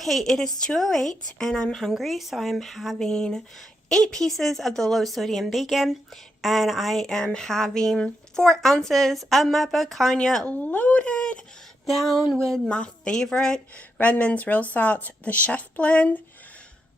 Okay, it is 2:08 and I'm hungry, so I'm having 8 pieces of the low sodium bacon, and I am having 4 ounces of my picanha loaded down with my favorite Redmond's Real Salt, the Chef Blend.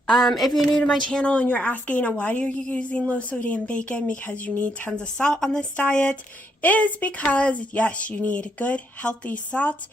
If you're new to my channel and you're asking why are you using low sodium bacon because you need tons of salt on this diet, is because yes, you need good healthy salt,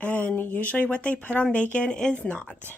and usually what they put on bacon is not.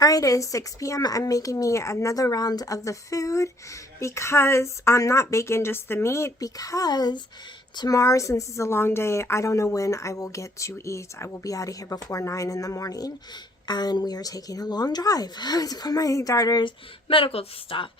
Alright, it is 6 p.m. I'm making me another round of the food because I'm not bacon, just the meat, because tomorrow, since it's a long day, I don't know when I will get to eat. I will be out of here before 9 in the morning, and we are taking a long drive for my daughter's medical stuff.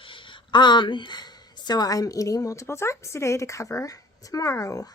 So I'm eating multiple times today to cover tomorrow.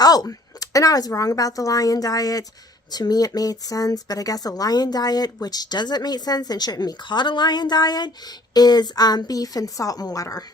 Oh, and I was wrong about the lion diet. To me, it made sense, but I guess a lion diet, which doesn't make sense and shouldn't be called a lion diet, is beef and salt and water.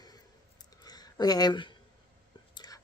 Okay.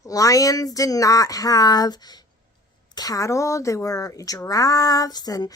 Lions did not have cattle. They were giraffes and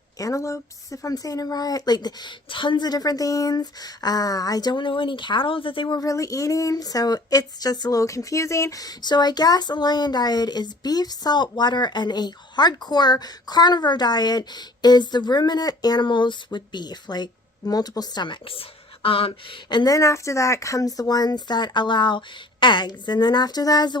antelopes, if I'm saying it right, like tons of different things. I don't know any cattle that they were really eating, so it's just a little confusing. So I guess a lion diet is beef, salt, water, and a hardcore carnivore diet is the ruminant animals with beef, like multiple stomachs. And then after that comes the ones that allow eggs, and then after that is the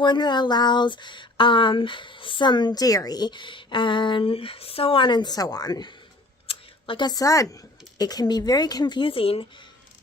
one that allows some dairy, and so on and so on. Like I said, it can be very confusing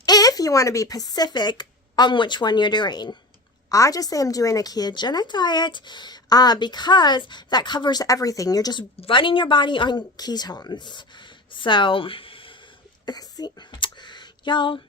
if you want to be specific on which one you're doing. I just say I'm doing a ketogenic diet because that covers everything. You're just running your body on ketones. So, see, y'all,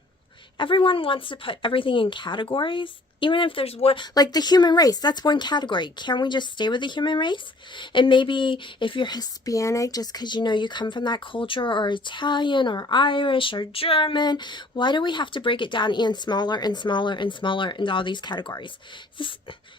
everyone wants to put everything in categories. Even if there's one, like the human race, that's one category. Can't we just stay with the human race? And maybe if you're Hispanic, just because you know you come from that culture, or Italian, or Irish, or German, why do we have to break it down even smaller and smaller and smaller into all these categories? It's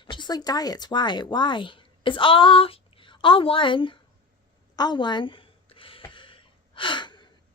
just like diets. Why? It's all one. All one.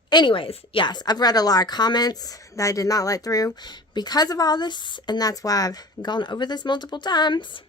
Anyways, yes, I've read a lot of comments that I did not let through because of all this, and that's why I've gone over this multiple times.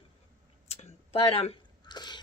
But let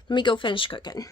me go finish cooking.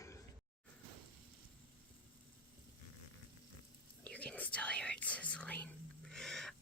You can still hear it sizzling.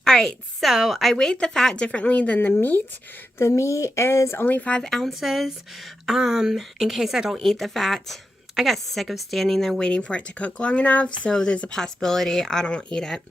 Alright, so I weighed the fat differently than the meat. The meat is only 5 ounces, in case I don't eat the fat. I got sick of standing there waiting for it to cook long enough, so there's a possibility I don't eat it.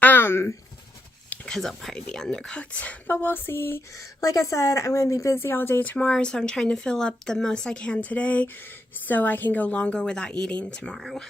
Because it'll probably be undercooked, but we'll see. Like I said, I'm going to be busy all day tomorrow, so I'm trying to fill up the most I can today so I can go longer without eating tomorrow.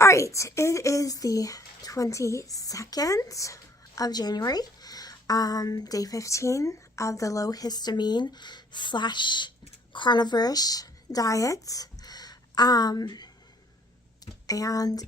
Alright, it is the 22nd of January, day 15 of the low histamine / carnivore-ish diet, and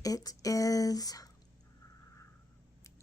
it is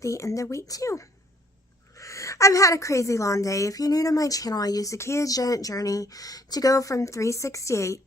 the end of week 2. I've had a crazy long day. If you're new to my channel, I use the ketogenic journey to go from 368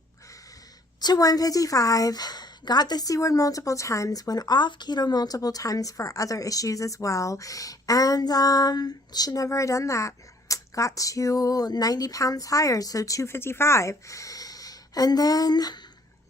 to 155, got the C word multiple times, went off keto multiple times for other issues as well, and should never have done that. Got to 90 pounds higher, so 255. And then,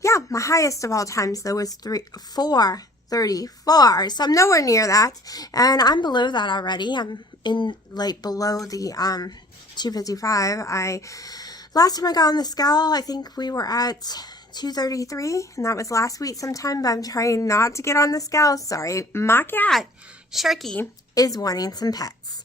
yeah, my highest of all times, though, was 434. So I'm nowhere near that. And I'm below that already. I'm in, like, below the 255. Last time I got on the scale, I think we were at 233. And that was last week sometime. But I'm trying not to get on the scale. Sorry. My cat, Sharky, is wanting some pets.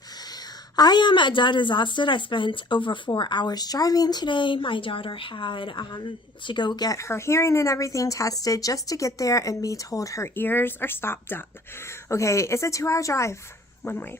I am dead exhausted. I spent over 4 hours driving today. My daughter had to go get her hearing and everything tested just to get there and be told her ears are stopped up. Okay, it's a 2-hour drive one way.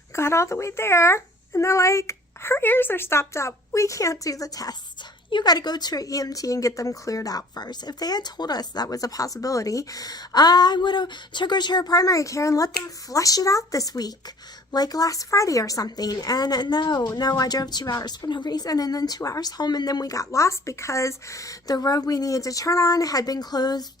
Got all the way there, and they're like, her ears are stopped up. We can't do the test. you got to go to an EMT and get them cleared out first. If they had told us that was a possibility, I would have took her to her primary care and let them flush it out this week, like last Friday or something. And no, I drove 2 hours for no reason, and then 2 hours home, and then we got lost because the road we needed to turn on had been closed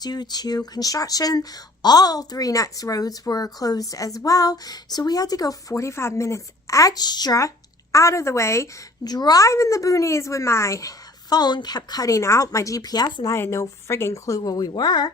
due to construction. All 3 next roads were closed as well, so we had to go 45 minutes extra out of the way, driving the boonies with my phone kept cutting out my GPS, and I had no friggin' clue where we were.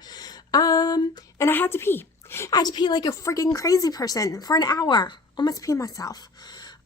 And I had to pee. I had to pee like a friggin' crazy person for an hour. Almost pee myself.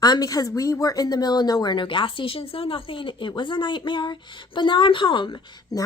Because we were in the middle of nowhere. No gas stations, no nothing. It was a nightmare. But now I'm home. And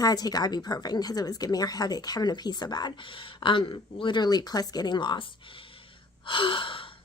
I had to take ibuprofen because it was giving me a headache having to pee so bad. Literally plus getting lost.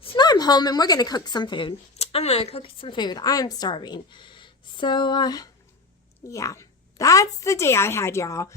So now I'm home and we're going to cook some food. I'm going to cook some food. I am starving. So, yeah. That's the day I had, y'all.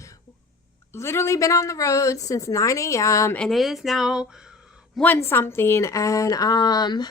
Literally been on the road since 9 a.m. and it is now 1 something. And,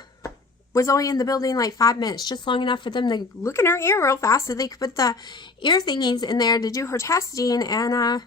was only in the building like 5 minutes. Just long enough for them to look in her ear real fast so they could put the ear thingies in there to do her testing. And,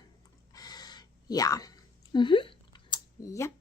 yeah. Yep.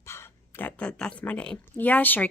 That's my day. Yeah, sure.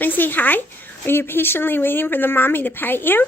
Want to say hi? Are you patiently waiting for the mommy to pet you?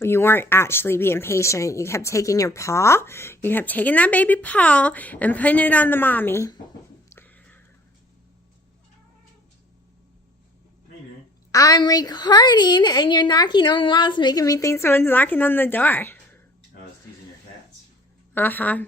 Or you weren't actually being patient. You kept taking your paw. You kept taking that baby paw and putting it on the mommy. I'm recording and you're knocking on walls, making me think someone's knocking on the door. I was teasing your cats. Uh-huh.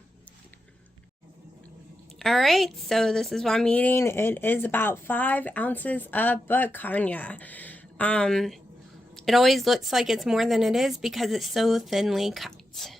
Alright, so this is what I'm eating. It is about 5 ounces of picanha. It always looks like it's more than it is because it's so thinly cut.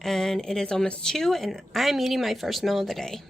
And it is almost 2, and I'm eating my first meal of the day.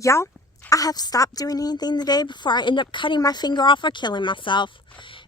Y'all, I have stopped doing anything today before I end up cutting my finger off or killing myself.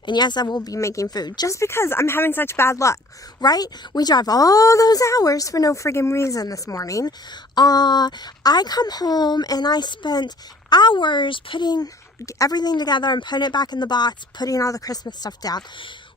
And yes, I will be making food just because I'm having such bad luck, right? We drive all those hours for no friggin' reason this morning. I come home and I spent hours putting everything together and putting it back in the box, putting all the Christmas stuff down,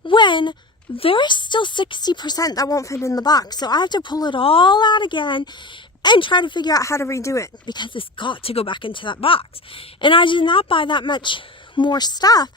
when there's still 60% that won't fit in the box. So I have to pull it all out again and try to figure out how to redo it because it's got to go back into that box. And I did not buy that much more stuff.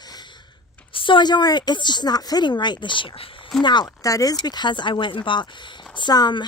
So it's just not fitting right this year. Now, that is because I went and bought some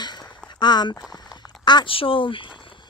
actual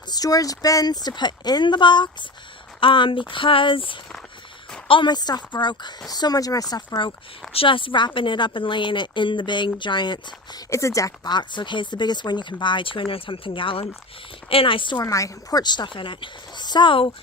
storage bins to put in the box because all my stuff broke. So much of my stuff broke. Just wrapping it up and laying it in the big giant, it's a deck box, okay? It's the biggest one you can buy, 200 something gallons. And I store my porch stuff in it. So,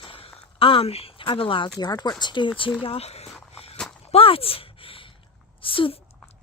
I have a lot of yard work to do too, y'all. But, so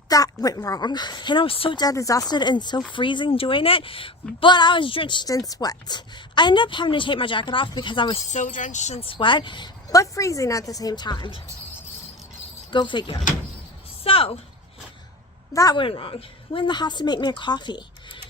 that went wrong. And I was so dead exhausted and so freezing doing it. But I was drenched in sweat. I ended up having to take my jacket off because I was so drenched in sweat, but freezing at the same time. Go figure. So, that went wrong. Went in the house to make me a coffee.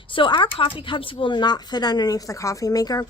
So our coffee cups will not fit underneath the coffee maker.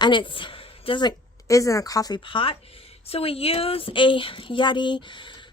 And isn't a coffee pot. So we use a Yeti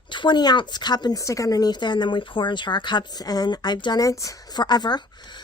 20-ounce cup and stick underneath there, and then we pour into our cups. And I've done it forever,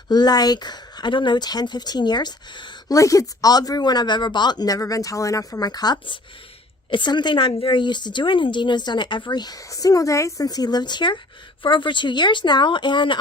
like, I don't know, 10, 15 years. Like, it's every one I've ever bought, never been tall enough for my cups. It's something I'm very used to doing, and Dino's done it every single day since he lived here for over 2 years now. And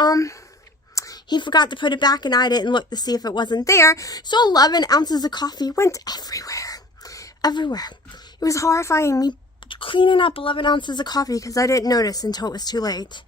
he forgot to put it back, and I didn't look to see if it wasn't there. So 11 ounces of coffee went everywhere. It was horrifying, me cleaning up 11 ounces of coffee because I didn't notice until it was too late.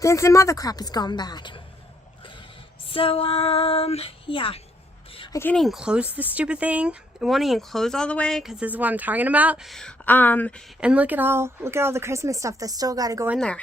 Then some other crap has gone bad. So, yeah. I can't even close this stupid thing. It won't even close all the way because this is what I'm talking about. And look at all the Christmas stuff that's still got to go in there.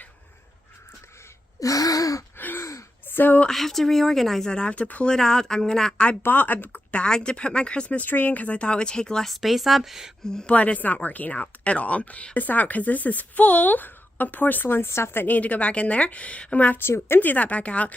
So I have to reorganize it. I have to pull it out. I bought a bag to put my Christmas tree in because I thought it would take less space up, but it's not working out at all. This out because this is full of porcelain stuff that need to go back in there. I'm gonna have to empty that back out,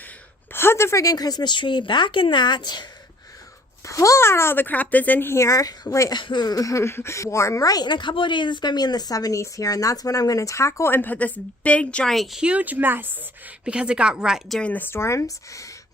put the friggin' Christmas tree back in that, pull out all the crap that's in here. Wait, warm, right? In a couple of days, it's going to be in the 70s here, and that's when I'm going to tackle and put this big, giant, huge mess, because it got wet during the storms,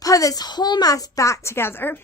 put this whole mess back together.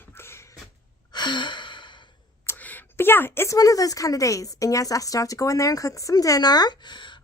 But yeah, it's one of those kind of days, and yes, I still have to go in there and cook some dinner.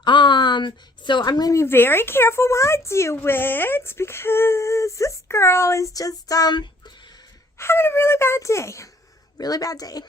So I'm going to be very careful while I do it, because this girl is just, having a really bad day. Really bad day.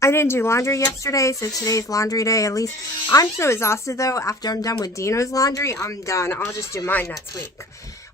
I didn't do laundry yesterday, so today's laundry day. At least I'm so exhausted, though. After I'm done with Dino's laundry, I'm done. I'll just do mine next week.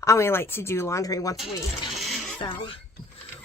I only like to do laundry once a week. So,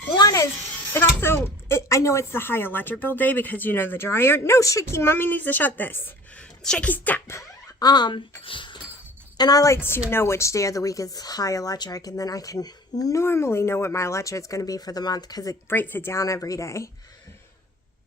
one is, I know it's the high electric bill day because, you know, the dryer. No, Shaky, Mommy needs to shut this. Shaky, stop. And I like to know which day of the week is high electric, and then I can normally know what my electric is going to be for the month because it breaks it down every day.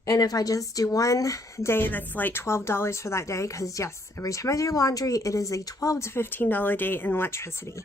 And if I just do one day that's like $12 for that day, because yes, every time I do laundry, it is a $12 to $15 day in electricity.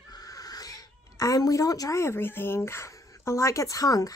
And we don't dry everything. A lot gets hung.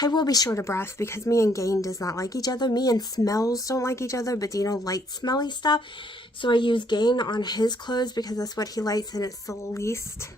I will be short of breath because me and Gain does not like each other. Me and Smells don't like each other, but Dino likes smelly stuff. So I use Gain on his clothes because that's what he likes, and it's the least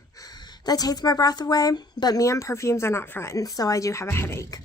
that takes my breath away. But me and perfumes are not friends, so I do have a headache.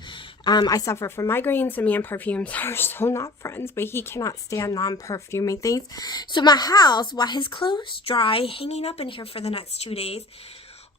I suffer from migraines, and me and perfumes are so not friends, but he cannot stand non-perfuming things. So my house, while his clothes dry, hanging up in here for the next 2 days,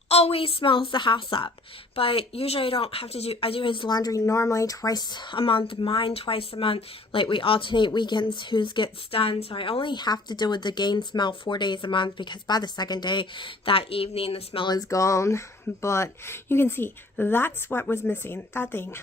always smells the house up. But usually I do his laundry normally twice a month, mine twice a month. Like, we alternate weekends whose gets done, so I only have to deal with the Gain smell 4 days a month, because by the second day that evening the smell is gone. But you can see that's what was missing. That thing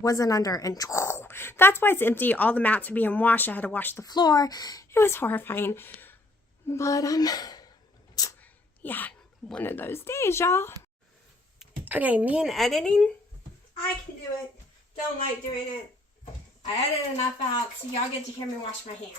wasn't under, and that's why it's empty. All the mats are being washed. I had to wash the floor. It was horrifying. But yeah, one of those days, y'all. Okay, me and editing, I can do it. Don't like doing it. I edit enough out so y'all get to hear me wash my hands,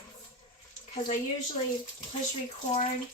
because I usually push record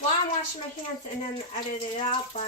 while I'm washing my hands and then edit it out, but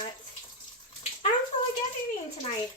I don't feel like editing tonight.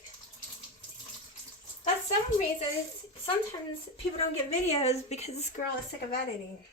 That's some reasons. Sometimes people don't get videos because this girl is sick of editing,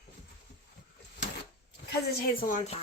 because it takes a long time.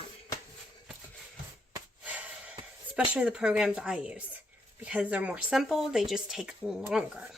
Especially the programs I use, because they're more simple. They just take longer.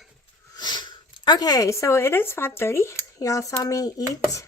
Okay, so it is 5:30. Y'all saw me eat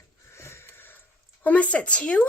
almost at 2.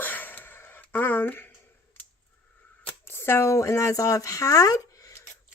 So, and that's all I've had.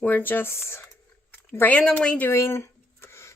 We're just randomly doing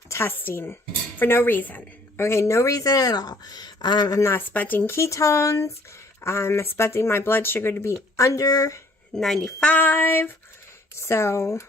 testing for no reason. Okay, no reason at all. I'm not expecting ketones. I'm expecting my blood sugar to be under 95. So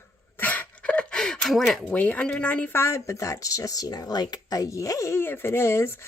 I want it way under 95, but that's just, you know, like a yay if it is.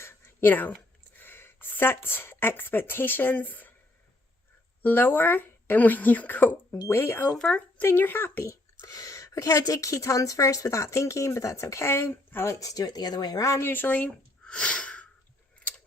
You know, set expectations lower, and when you go way over, then you're happy. Okay, I did ketones first without thinking, but that's okay. I like to do it the other way around usually.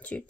Pray,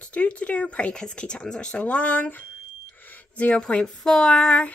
because ketones are so long. 0.4.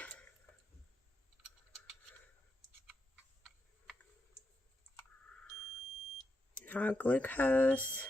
Now glucose.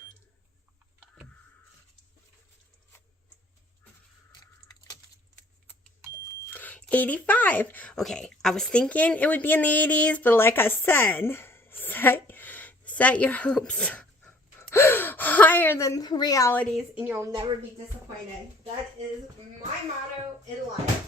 $85. Okay, I was thinking it would be in the 80s, but like I said, set your hopes higher than realities, and you'll never be disappointed. That is my motto in life.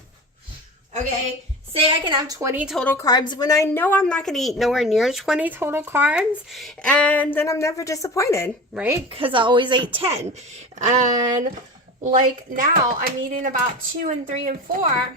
Okay, say I can have 20 total carbs when I know I'm not going to eat nowhere near 20 total carbs, and then I'm never disappointed, right? Because I always ate 10. And like now, I'm eating about 2 and 3 and 4,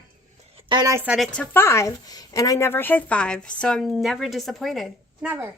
and I set it to 5, and I never hit 5, so I'm never disappointed. Never.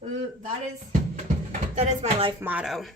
That is my life motto.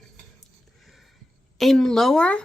Aim lower.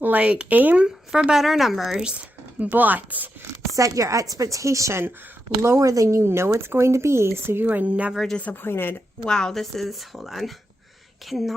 Like, aim for better numbers, but set your expectation lower than you know it's going to be, so you are never disappointed. Wow, this is, hold on. Can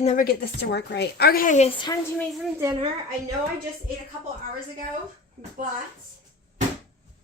never get this to work right. Okay, it's time to make some dinner. I know I just ate a couple hours ago, but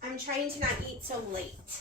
I'm trying to not eat so late.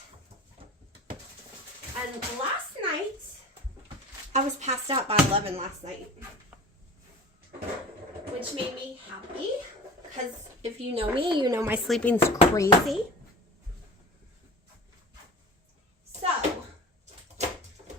And last night, I was passed out by 11 last night, which made me happy, because if you know me, you know my sleeping's crazy. So,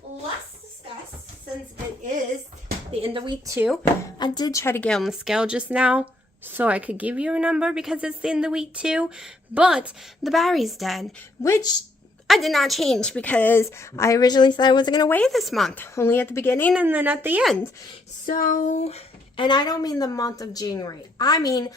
let's discuss, since it is the end of week 2, I did try to get on the scale just now, so I could give you a number because it's the end of week 2, but the battery's dead, which I did not change because I originally said I wasn't going to weigh this month, only at the beginning and then at the end. So, and I don't mean the month of January, I mean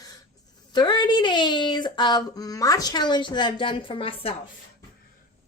30 days of my challenge that I've done for myself.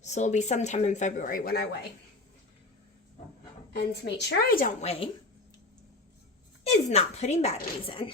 So it'll be sometime in February when I weigh. And to make sure I don't weigh is not putting batteries in.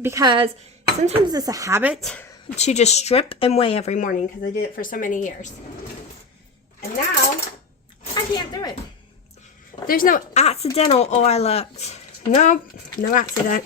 Because sometimes it's a habit to just strip and weigh every morning because I did it for so many years. And now, I can't do it. There's no accidental, oh, I looked. Nope, no accident.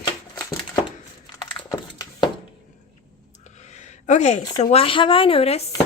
Okay, so what have I noticed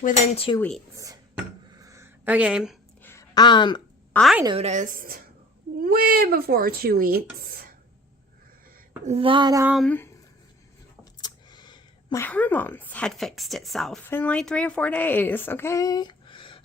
within 2 weeks? Okay, I noticed way before 2 weeks that, my hormones had fixed itself in like 3 or 4 days, okay?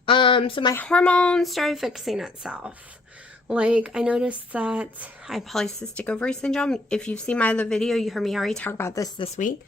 So my hormones started fixing itself. Like, I noticed that I have polycystic ovary syndrome. If you've seen my other video, you heard me already talk about this week.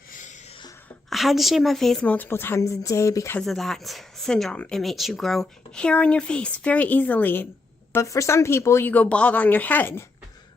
I had to shave my face multiple times a day because of that syndrome. It makes you grow hair on your face very easily. But for some people, you go bald on your head.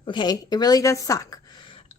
Okay? It really does suck.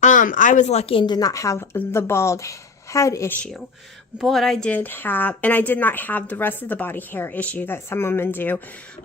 I was lucky and did not have the bald head issue. But I did have, and I did not have the rest of the body hair issue that some women do.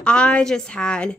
I just had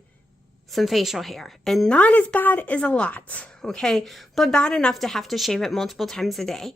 some facial hair. And not as bad as a lot. Okay? But bad enough to have to shave it multiple times a day.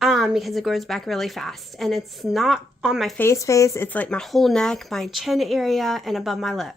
Because it grows back really fast. And it's not on my face. It's like my whole neck, my chin area, and above my lip.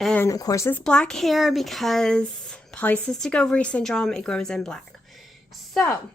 And of course it's black hair because polycystic ovary syndrome, it grows in black. So,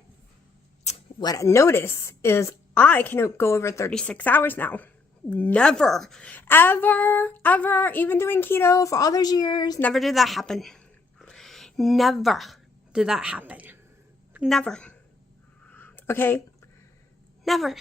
what I notice is I can go over 36 hours now. Never, ever, even doing keto for all those years, never did that happen. Never did that happen. Never. Okay? Never.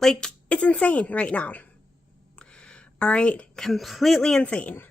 Like, it's insane right now. Alright? Completely insane.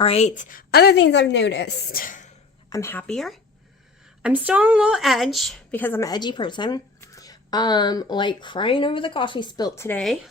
Alright? Other things I've noticed. I'm happier. I'm still on a little edge because I'm an edgy person. Like crying over the coffee spilt today.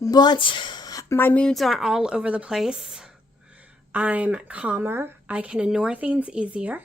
But my moods aren't all over the place. I'm calmer. I can ignore things easier.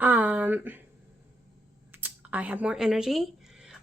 I have more energy.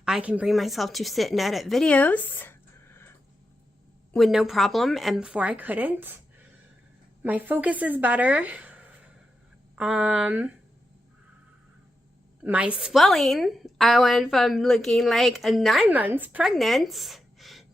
I can bring myself to sit and edit videos with no problem, and before I couldn't. My focus is better. My swelling, I went from looking like a 9 months pregnant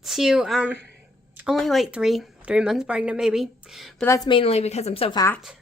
to only like three months pregnant maybe. But that's mainly because I'm so fat.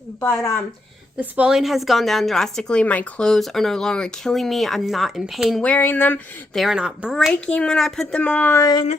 But the swelling has gone down drastically. My clothes are no longer killing me. I'm not in pain wearing them. They are not breaking when I put them on.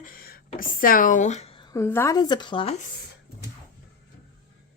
So that is a plus.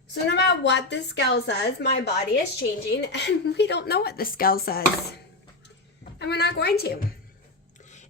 So no matter what the scale says, my body is changing, and we don't know what the scale says. And we're not going to.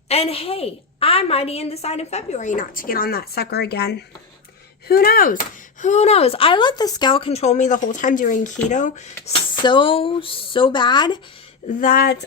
And hey, I might even decide in February not to get on that sucker again. Who knows? Who knows? I let the scale control me the whole time during keto so bad that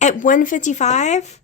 at 155,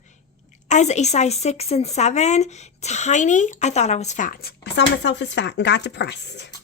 as a size 6 and 7, tiny, I thought I was fat. I saw myself as fat and got depressed.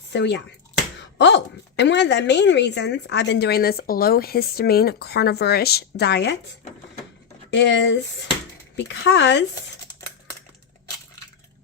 So yeah. Oh, and one of the main reasons I've been doing this low histamine carnivore-ish diet is because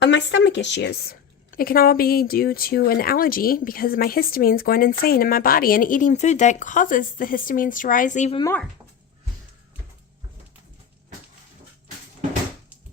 of my stomach issues. It can all be due to an allergy because my histamine's going insane in my body and eating food that causes the histamines to rise even more.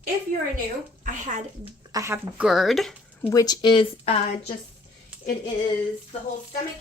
If you're new, I have GERD, which is it is the whole stomach.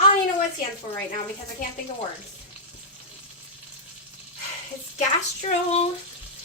I don't even know what it stands for right now because I can't think of words. It's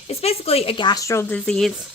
it's basically a gastro disease.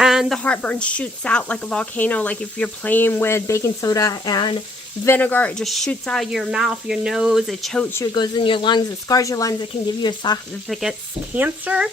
And the heartburn shoots out like a volcano. Like if you're playing with baking soda and vinegar, it just shoots out of your mouth, your nose, it chokes you, it goes in your lungs, it scars your lungs, it can give you esophagus cancer,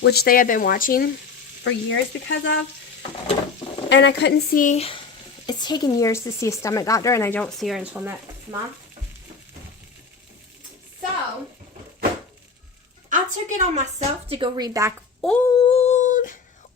which they have been watching for years because of. And I couldn't see, it's taken years to see a stomach doctor, and I don't see her until next month. So, I took it on myself to go read back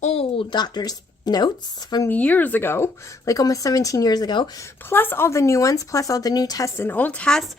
old doctor's notes from years ago, like almost 17 years ago, plus all the new ones, plus all the new tests and old tests,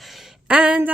and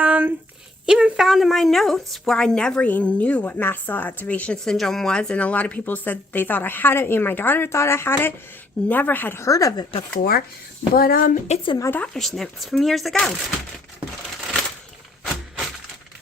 even found in my notes where I never even knew what mast cell activation syndrome was, and a lot of people said they thought I had it, and my daughter thought I had it, never had heard of it before, but it's in my doctor's notes from years ago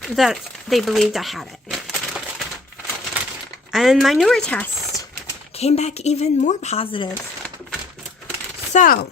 that they believed I had it. And my newer test came back even more positive. So,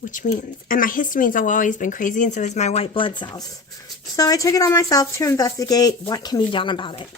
which means, and my histamines have always been crazy, and so is my white blood cells. So I took it on myself to investigate what can be done about it.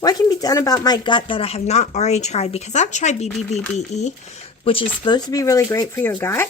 What can be done about my gut that I have not already tried, because I've tried BBBBE, which is supposed to be really great for your gut.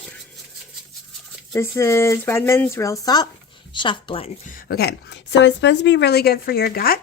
This is Redmond's Real Salt Chef Blend. Okay, so it's supposed to be really good for your gut.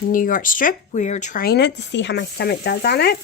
New York strip, we are trying it to see how my stomach does on it.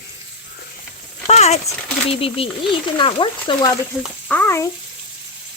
But the BBBE did not work so well because I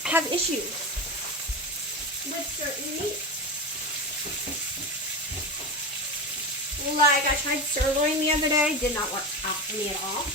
have issues with certain meats. Like I tried sirloin the other day, did not work out for me at all.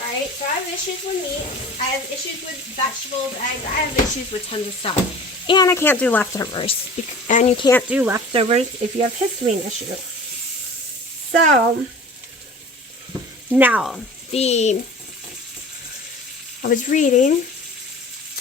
Alright, so I have issues with meat, I have issues with vegetables, eggs, I have issues with tons of stuff. And I can't do leftovers. And you can't do leftovers if you have histamine issues. So, now, I was reading,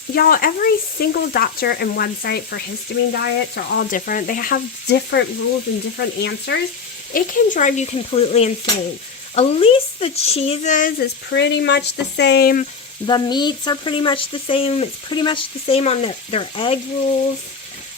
y'all, every single doctor and website for histamine diets are all different. They have different rules and different answers. It can drive you completely insane. At least the cheeses is pretty much the same. The meats are pretty much the same. It's pretty much the same on their egg rules.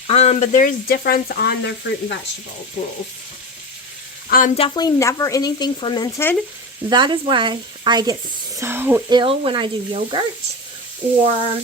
But there's difference on their fruit and vegetable rules. Definitely never anything fermented. That is why I get so ill when I do yogurt or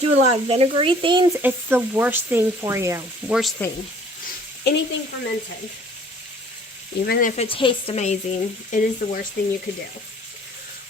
do a lot of vinegary things. It's the worst thing for you. Worst thing. Anything fermented. Even if it tastes amazing, it is the worst thing you could do.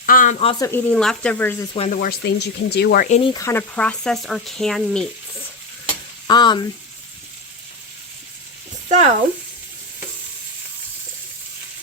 Also, eating leftovers is one of the worst things you can do, or any kind of processed or canned meats.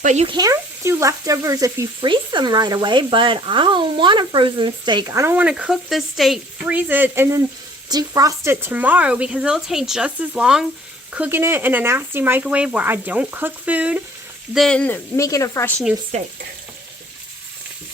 But you can do leftovers if you freeze them right away, but I don't want a frozen steak. I don't want to cook the steak, freeze it, and then defrost it tomorrow, because it'll take just as long cooking it in a nasty microwave where I don't cook food than making a fresh new steak.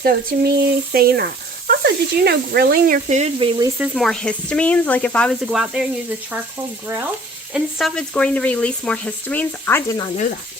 So to me, saying that. Also, did you know grilling your food releases more histamines? Like if I was to go out there and use a charcoal grill and stuff, it's going to release more histamines. I did not know that.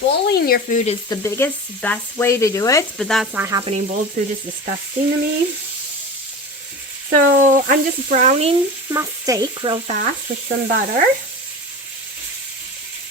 Boiling your food is the best way to do it, but that's not happening. Boiled food is disgusting to me. So I'm just browning my steak real fast with some butter.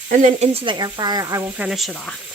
And then into the air fryer, I will finish it off.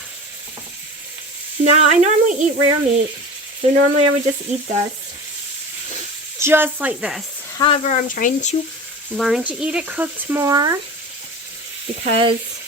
Now, I normally eat rare meat, so normally I would just eat this, just like this. However, I'm trying to learn to eat it cooked more, because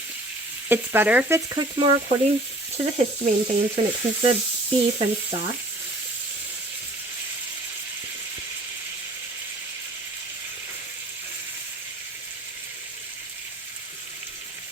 it's better if it's cooked more according to the histamine things when it comes to beef and stuff.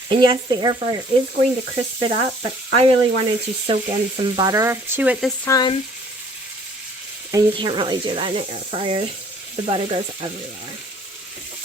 And yes, the air fryer is going to crisp it up, but I really wanted to soak in some butter to it this time. And you can't really do that in an air fryer. The butter goes everywhere.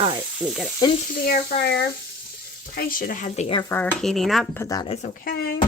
Alright, let me get it into the air fryer. Probably should have had the air fryer heating up, but that is okay.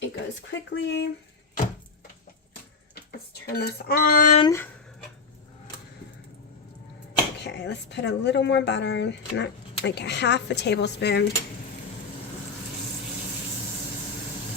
It goes quickly. Let's turn this on. Okay, let's put a little more butter, not like a half a tablespoon.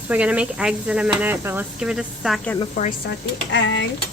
So we're going to make eggs in a minute, but let's give it a second before I start the eggs.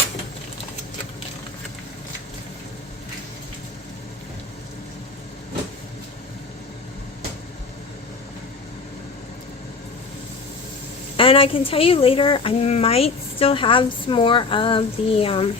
And I can tell you later, I might still have some more of the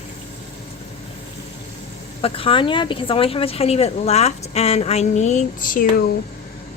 picanha because I only have a tiny bit left, and I need to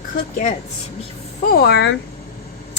cook it before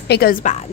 it goes bad.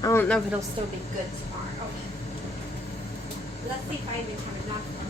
I don't know if it'll still be good tomorrow. Okay. Let's see if I even have enough for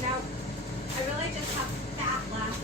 tomorrow. No, I really just have fat left.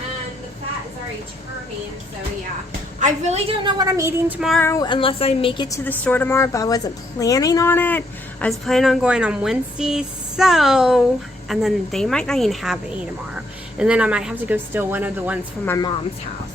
And the fat is already turning, so yeah. I really don't know what I'm eating tomorrow unless I make it to the store tomorrow, but I wasn't planning on it. I was planning on going on Wednesday, so, and then they might not even have any tomorrow. And then I might have to go steal one of the ones from my mom's house.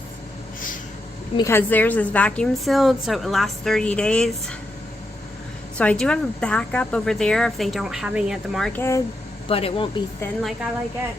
Because theirs is vacuum sealed, so it lasts 30 days. So I do have a backup over there if they don't have any at the market, but it won't be thin like I like it.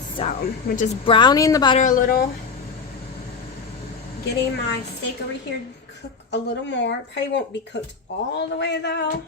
So, we're just browning the butter a little. Getting my steak over here to cook a little more. Probably won't be cooked all the way though.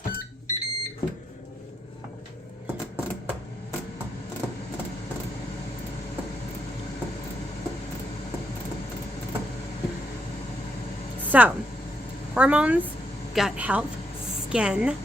So, hormones, gut health, skin,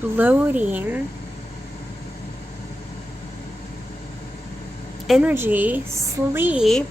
bloating, energy, sleep,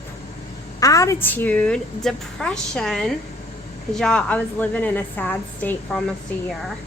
attitude, depression, because y'all, I was living in a sad state for almost a year.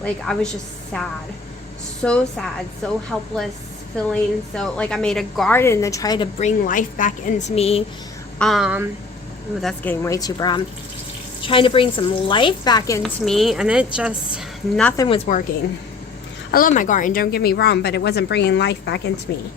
Like, I was just sad. So sad, so helpless, feeling so, like I made a garden to try to bring life back into me. Oh, that's getting way too brown. Trying to bring some life back into me, and it just, nothing was working. I love my garden, don't get me wrong, but it wasn't bringing life back into me.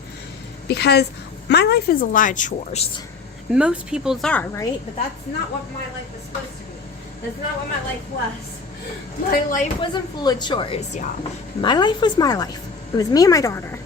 Because my life is a lot of chores. Most people's are, right? But that's not what my life was supposed to be. That's not what my life was. My life wasn't full of chores, y'all. My life was my life. It was me and my daughter.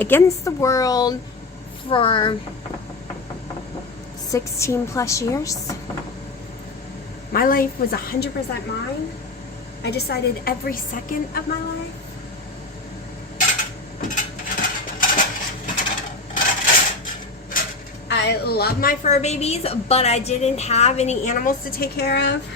Against the world for 16 plus years. My life was 100% mine. I decided every second of my life. I love my fur babies, but I didn't have any animals to take care of.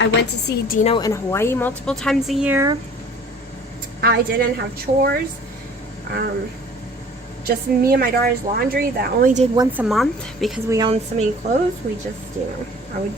I went to see Dino in Hawaii multiple times a year. I didn't have chores. Just me and my daughter's laundry that I only did once a month because we owned so many clothes. We just, I would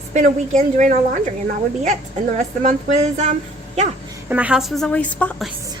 spend a weekend doing our laundry and that would be it. And the rest of the month was, yeah. And my house was always spotless.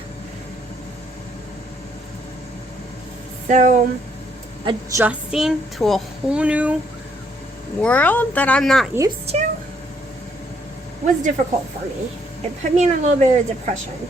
So, adjusting to a whole new world that I'm not used to was difficult for me. It put me in a little bit of depression.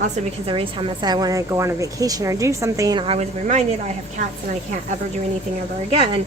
Also because every time I said I want to go on a vacation or do something, I was reminded I have cats and I can't ever do anything ever again.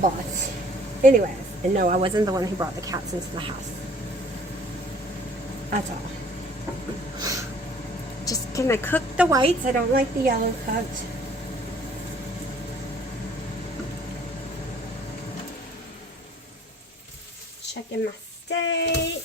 But, anyways, and no, I wasn't the one who brought the cats into the house. That's all. Just gonna cook the whites. I don't like the yellow cooked. Checking my steak.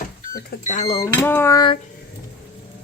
I cook that a little more.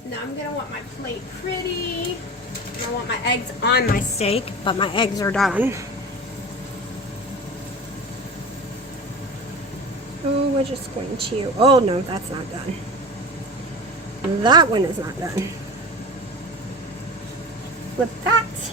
Now I'm gonna want my plate pretty. I want my eggs on my steak, but my eggs are done. Oh, we're just going to, oh no, that's not done. That one is not done. Flip that.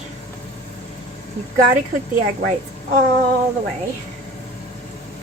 You've got to cook the egg whites all the way.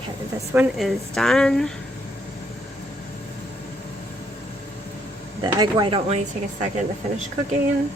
Okay, this one is done. The egg white will only take a second to finish cooking.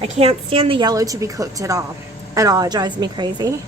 I can't stand the yellow to be cooked at all. At all, it drives me crazy.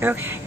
Okay.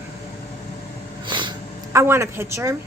I want a picture,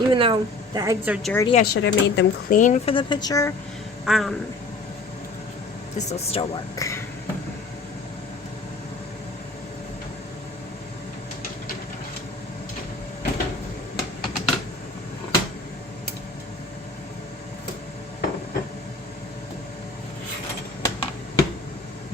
even though The eggs are dirty. I should have made them clean for the picture. This will still work.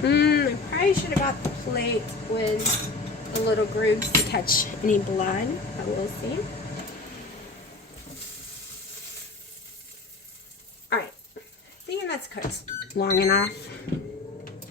I probably should have got the plate with the little grooves to catch any blood, but we'll see. Alright, I think that's cooked long enough. Let's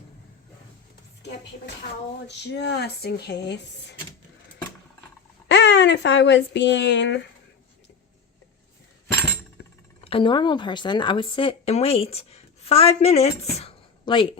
get paper towel just in case. And if I was being a normal person, I would sit and wait 5 minutes, like,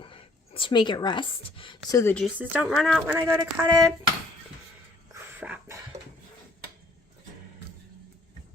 to make it rest so the juices don't run out when I go to cut it. Crap.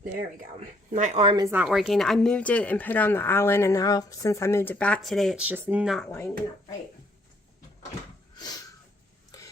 There we go. My arm is not working. I moved it and put it on the Allen, and now since I moved it back today, it's just not lining up right.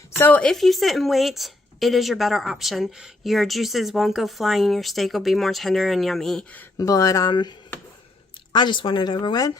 So if you sit and wait, it is your better option. Your juices won't go flying. Your steak will be more tender and yummy. But I just want it over with.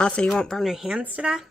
Also, you won't burn your hands to death.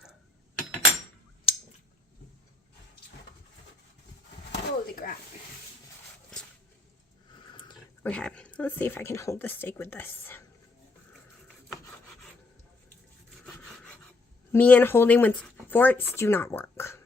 Holy crap. Okay, let's see if I can hold the steak with this. Me and holding with forks do not work.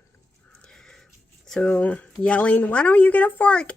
So yelling, why don't you get a fork?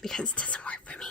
Because it doesn't work for me.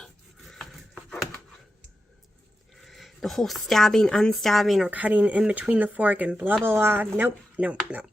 The whole stabbing, unstabbing, or cutting in between the fork and blah, blah, blah. Nope, nope, nope.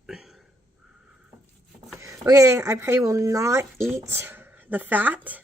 Okay, I probably will not eat the fat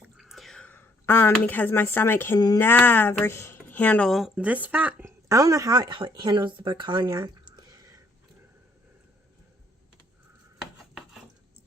because my stomach can never handle this fat. I don't know how it handles the picanha.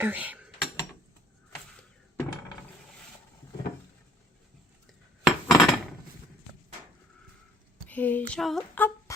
Okay. Page all up.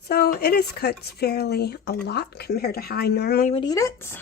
So it is cooked fairly a lot compared to how I normally would eat it.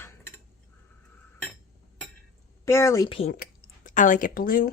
Barely pink. I like it blue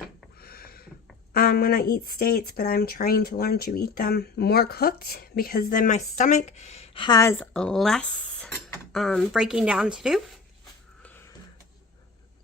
when I eat steaks, but I'm trying to learn to eat them more cooked because then my stomach has less breaking down to do.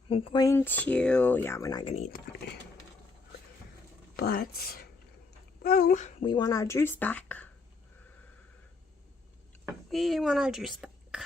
I'm going to, yeah, we're not going to eat that. But, whoa, we want our juice back. We want our juice back.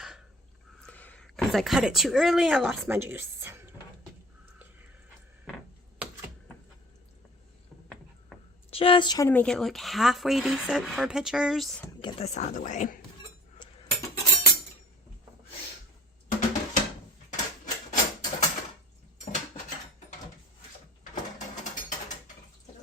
Because I cut it too early, I lost my juice. Just trying to make it look halfway decent for pictures. Get this out of the way.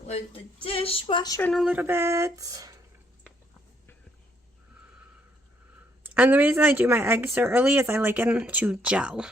Load the dishwasher in a little bit. And the reason I do my eggs so early is I like them to gel.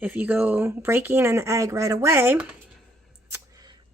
If you go breaking an egg right away,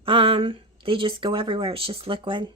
they just go everywhere. It's just liquid.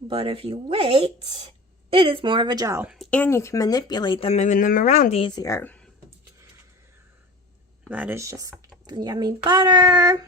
But if you wait, it is more of a gel. And you can manipulate them, moving them around easier. That is just yummy butter.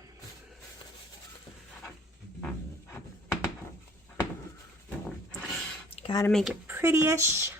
Gotta make it pretty-ish.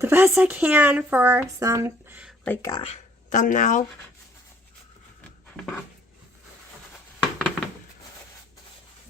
The best I can for some, like, thumbnail.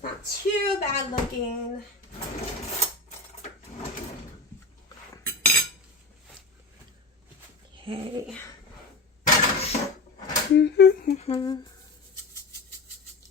Not too bad looking. Okay.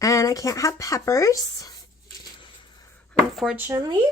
And I can't have peppers, unfortunately.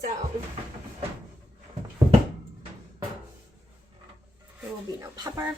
So, there will be no pepper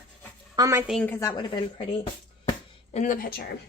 on my thing because that would have been pretty in the picture.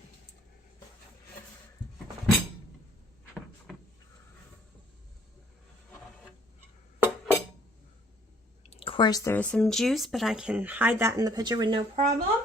Of course, there is some juice, but I can hide that in the picture with no problem.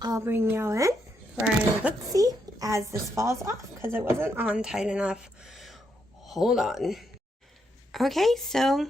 I'll bring y'all in for a look-see. as this falls off because it wasn't on tight enough. Hold on. Okay, so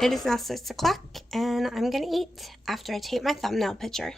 it is now 6 o'clock and I'm gonna eat after I take my thumbnail picture.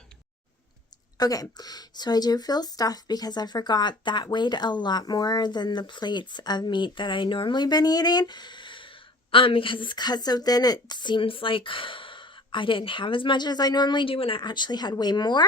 Okay, so I do feel stuffed because I forgot that weighed a lot more than the plates of meat that I normally been eating. Because it's cut so thin, it seems like I didn't have as much as I normally do, and I actually had way more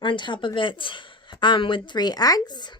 on top of it with 3 eggs.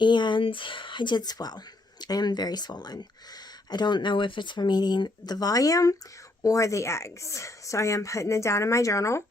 And I did swell. I am very swollen. I don't know if it's from eating the volume or the eggs. So I am putting it down in my journal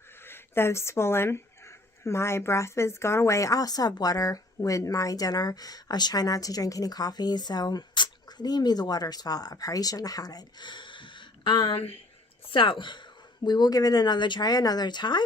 that I've swollen. My breath has gone away. I also have water with my dinner. I was trying not to drink any coffee, so couldn't even be the water's fault. I probably shouldn't have had it. So we will give it another try another time.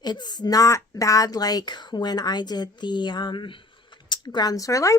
It's not bad like when I did the ground sirloin.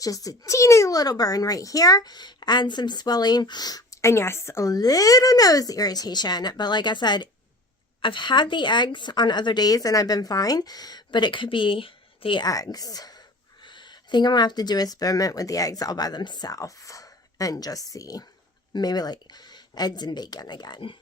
Just a teeny little burn right here and some swelling. And yes, a little nose irritation. But like I said, I've had the eggs on other days and I've been fine. But it could be the eggs. I think I'm going to have to do an experiment with the eggs all by themselves. And just see. Maybe like eggs and bacon again.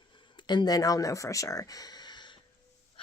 And then I'll know for sure.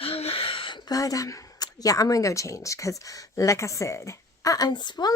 Yeah, I'm going to go change. Because like I said, I'm swollen.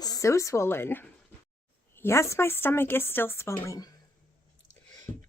So swollen. Yes, my stomach is still swelling.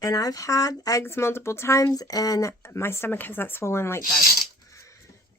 And I've had eggs multiple times and my stomach has not swollen like this.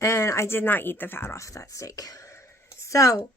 And I did not eat the fat off that steak. So,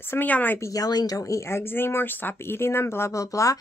some of y'all might be yelling, don't eat eggs anymore, stop eating them, blah, blah, blah.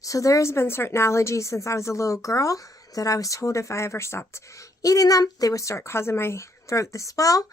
So there's been certain allergies since I was a little girl that I was told if I ever stopped eating them, they would start causing my throat to swell.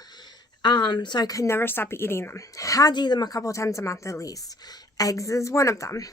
So I could never stop eating them. Had to eat them a couple times a month at least. Eggs is one of them.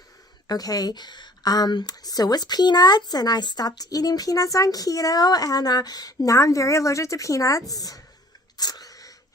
Okay. So was peanuts, and I stopped eating peanuts on keto, and now I'm very allergic to peanuts.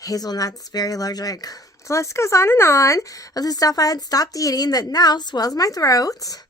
Hazelnuts, very allergic. The list goes on and on of the stuff I had stopped eating that now swells my throat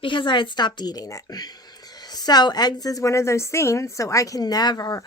because I had stopped eating it. So eggs is one of those things, so I can never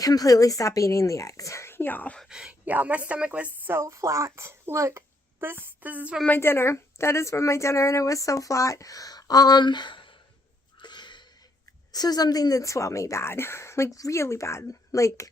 completely stop eating the eggs. Y'all, my stomach was so flat. Look, this is from my dinner. That is from my dinner, and it was so flat. So something that swelled me bad, like really bad, like,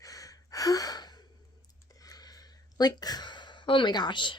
oh my gosh.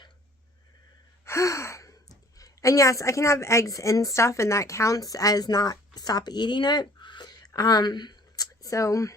And yes, I can have eggs and stuff, and that counts as not stop eating it. So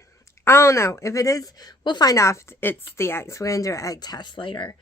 I don't know. If it is, we'll find out if it's the eggs. We're going to do an egg test later.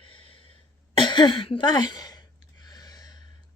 But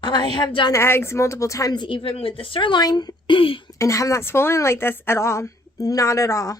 I have done eggs multiple times, even with the sirloin, and have not swollen like this at all. Not at all.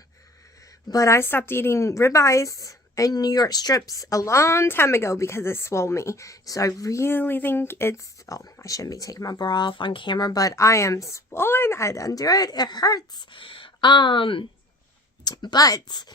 But I stopped eating ribeyes and New York strips a long time ago because it swole me. So I really think it's, oh, I shouldn't be taking my bra off on camera, but I am swollen. I didn't do it. It hurts. But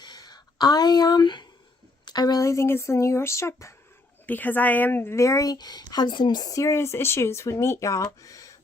I really think it's the New York strip because I have some serious issues with meat, y'all.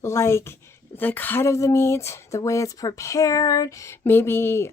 Like the cut of the meat, the way it's prepared, maybe,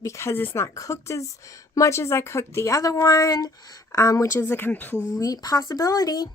because it's not cooked as much as I cooked the other one, which is a complete possibility.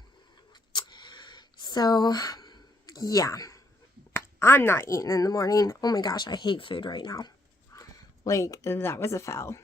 So, yeah. I'm not eating in the morning. Oh my gosh, I hate food right now. Like, that was a foul.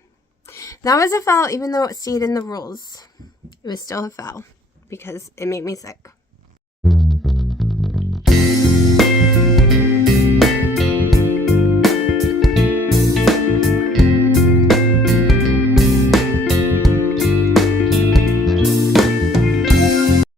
That was a foul, even though it stayed in the rules. It was still a foul because it made me sick.